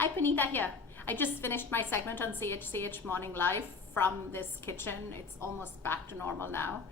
Hi, Puneeta here. I just finished my segment on CHCH Morning Live from this kitchen. It's almost back to normal now,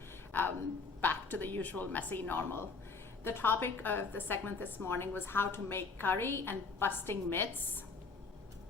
back to the usual messy normal. The topic of the segment this morning was how to make curry and busting myths,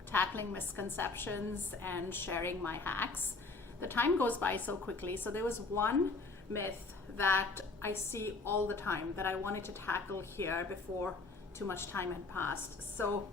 tackling misconceptions, and sharing my hacks. The time goes by so quickly, so there was one myth that I see all the time that I wanted to tackle here before too much time had passed. So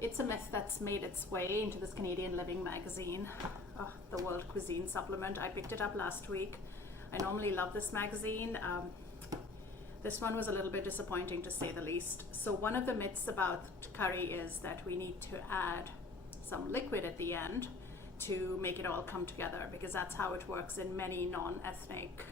it's a myth that's made its way into this Canadian Living magazine, the World Cuisine Supplement. I picked it up last week. I normally love this magazine. This one was a little bit disappointing, to say the least. So one of the myths about curry is that we need to add some liquid at the end to make it all come together, because that's how it works in many non-ethnic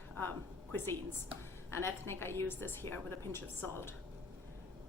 cuisines. And ethnic, I use this here with a pinch of salt.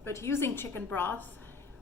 But using chicken broth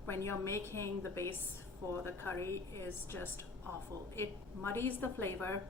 when you're making the base for the curry is just awful. It muddies the flavor,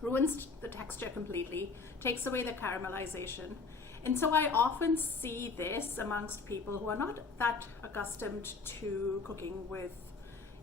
ruins the texture completely, takes away the caramelization. And so I often see this amongst people who are not that accustomed to cooking with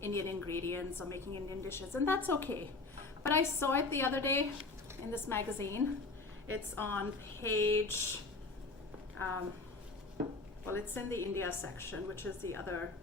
Indian ingredients or making Indian dishes, and that's okay. But I saw it the other day in this magazine. It's on page, well, it's in the India section, which is the other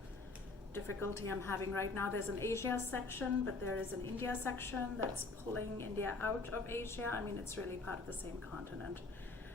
difficulty I'm having right now. There's an Asia section, but there is an India section that's pulling India out of Asia. I mean, it's really part of the same continent.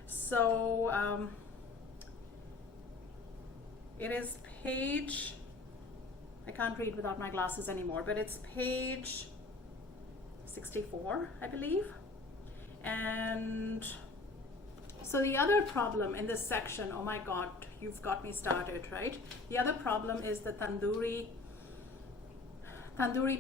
So it is page, I can't read without my glasses anymore, but it's page 64, I believe. And so the other problem in this section, oh my God, you've got me started, right? The other problem is the tandoori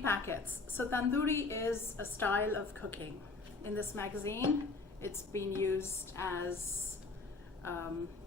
packets. So tandoori is a style of cooking. In this magazine, it's been used as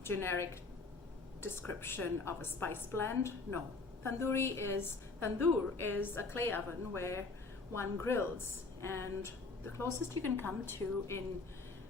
generic description of a spice blend. No, tandoor is a clay oven where one grills, and the closest you can come to in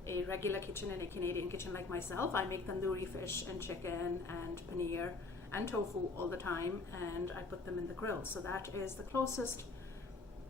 a regular kitchen, in a Canadian kitchen like myself, I make tandoori fish and chicken and paneer and tofu all the time, and I put them in the grill. So that is the closest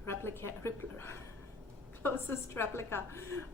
replica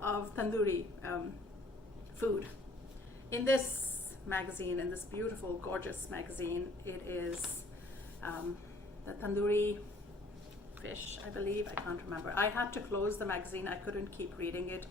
of tandoori food. In this magazine, in this beautiful, gorgeous magazine, it is the tandoori fish, I believe. I can't remember. I had to close the magazine. I couldn't keep reading it.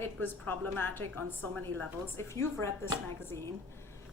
It was problematic on so many levels. If you've read this magazine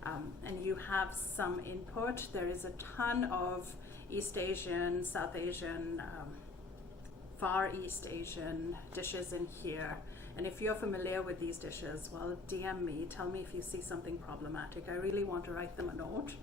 and you have some input, there is a ton of East Asian, South Asian, Far East Asian dishes in here. And if you're familiar with these dishes, well, DM me, tell me if you see something problematic. I really want to write them a note.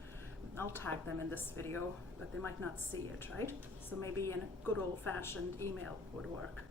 I'll tag them in this video, but they might not see it, right? So maybe a good old-fashioned email would work.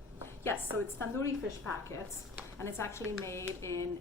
Yes, so it's tandoori fish packets, and it's actually made in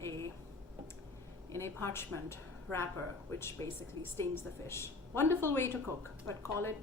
a parchment wrapper, which basically steams the fish. Wonderful way to cook, but call it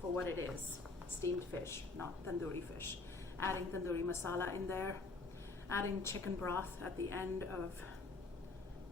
for what it is. Steamed fish, not tandoori fish. Adding tandoori masala in there, adding chicken broth at the end of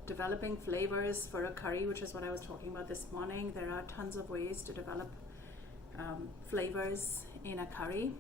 developing flavors for a curry, which is what I was talking about this morning. There are tons of ways to develop flavors in a curry.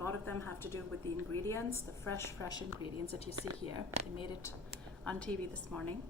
A lot of them have to do with the ingredients, the fresh ingredients that you see here. They made it on TV this morning.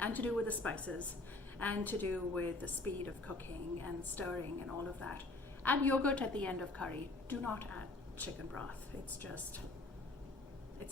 And to do with the spices, and to do with the speed of cooking and stirring and all of that. Add yogurt at the end of curry. Do not add chicken broth. It's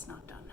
not done.